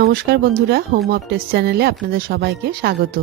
নমস্কার বন্ধুরা, home of test চ্যানেলে আপনাদের সবাইকে স্বাগত।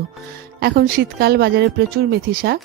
এখন শীতকাল, বাজারে প্রচুর মেথি শাক,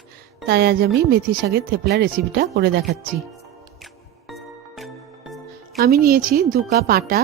তাই আজ আমি মেথি শাকের থেপলা রেসিপিটা করে দেখাচ্ছি। আমি নিয়েছি 2 কাপ আটা।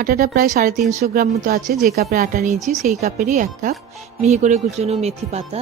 আটাটা প্রায় 350 গ্রাম মতো আছে। যে কাপের আটা নিয়েছি সেই কাপেরই 1 কাপ মিহি করে কুচনো মেথি পাতা,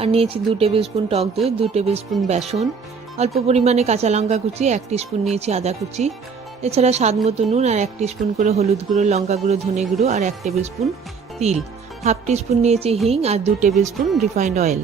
আর নিয়েছি 2 টেবিল স্পুন টক দই, 2 টেবিল স্পুন বেসন, অল্প পরিমাণে কাঁচা লঙ্কা কুচি, 1 টিস্পুন নিয়েছি আদা কুচি, এছাড়া স্বাদ মতো নুন, আর 1 টিস্পুন করে হলুদ গুঁড়ো, লঙ্কা গুঁড়ো, ধনে গুঁড়ো, আর 1 টেবিল স্পুন তিল, হাফ টিস্পুন নিয়েছি হিং, আর 2 টেবিল স্পুন রিফাইন্ড অয়েল।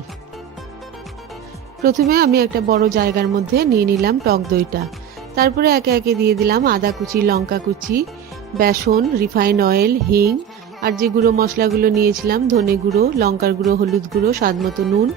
প্রথমে আমি একটা বড় জায়গার মধ্যে নিয়ে নিলাম টক দইটা। তারপরে একে একে দিয়ে দিলাম আদা কুচি, লঙ্কা কুচি, বেসন, রিফাইন্ড অয়েল, হিং, আর যে গুঁড়ো মশলাগুলো নিয়েছিলাম ধনে গুঁড়ো, লঙ্কার গুঁড়ো, হলুদ গুঁড়ো, স্বাদ মতো নুন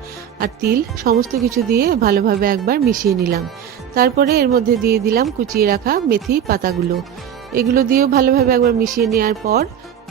আর তিল, সমস্ত কিছু দিয়ে ভালোভাবে একবার মিশিয়ে নিলাম। তারপরে এর মধ্যে দিয়ে দিলাম কুচিয়ে রাখা মেথি পাতাগুলো। এগুলো দিয়েও ভালোভাবে একবার মিশিয়ে নেওয়ার পর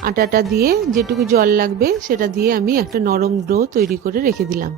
আটাটা দিয়ে যেটুকু জল লাগবে সেটা দিয়ে আমি একটা নরম ডো তৈরি করে রেখে দিলাম।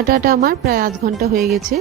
আটাটা আমার প্রায় আধ ঘন্টা হয়ে গেছে।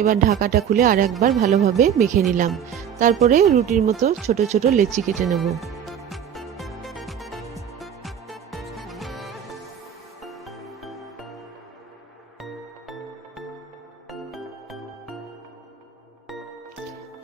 এবার ঢাকাটা খুলে আর একবার ভালোভাবে মেখে নিলাম। তারপরে রুটির মতো ছোট ছোট লেচি কেটে নেব।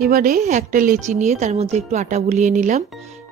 এবারে একটা লেচি নিয়ে তার মধ্যে একটু আটা বুলিয়ে নিলাম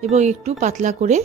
এবং একটু পাতলা করে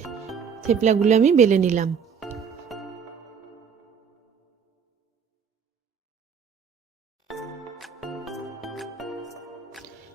থেপলাগুলো আমি বেলে নিলাম।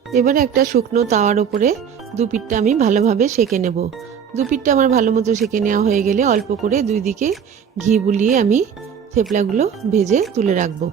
এবারে একটা শুকনো তাওয়ার উপরে দু পিঠটা আমি ভালোভাবে সেঁকে নেব। দু পিঠটা আমার ভালো মতো সেঁকে নেওয়া হয়ে গেলে অল্প করে দুই দিকে ঘি বুলিয়ে আমি থেপলাগুলো ভেজে তুলে রাখবো।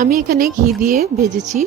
আমি এখানে ঘি দিয়ে ভেজেছি,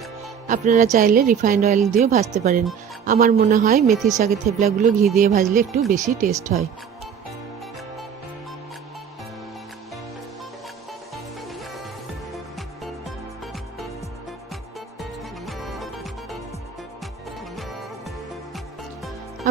আপনারা চাইলে রিফাইন্ড অয়েল দিয়েও ভাজতে পারেন। আমার মনে হয় মেথি শাকের থেপলাগুলো ঘি দিয়ে ভাজলে একটু বেশি টেস্ট হয়।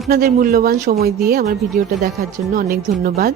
আপনাদের মূল্যবান সময় দিয়ে আমার ভিডিওটা দেখার জন্য অনেক ধন্যবাদ।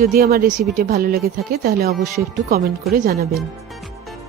যদি আমার রেসিপিটা ভালো লেগে থাকে তাহলে অবশ্যই একটু কমেন্ট করে জানাবেন।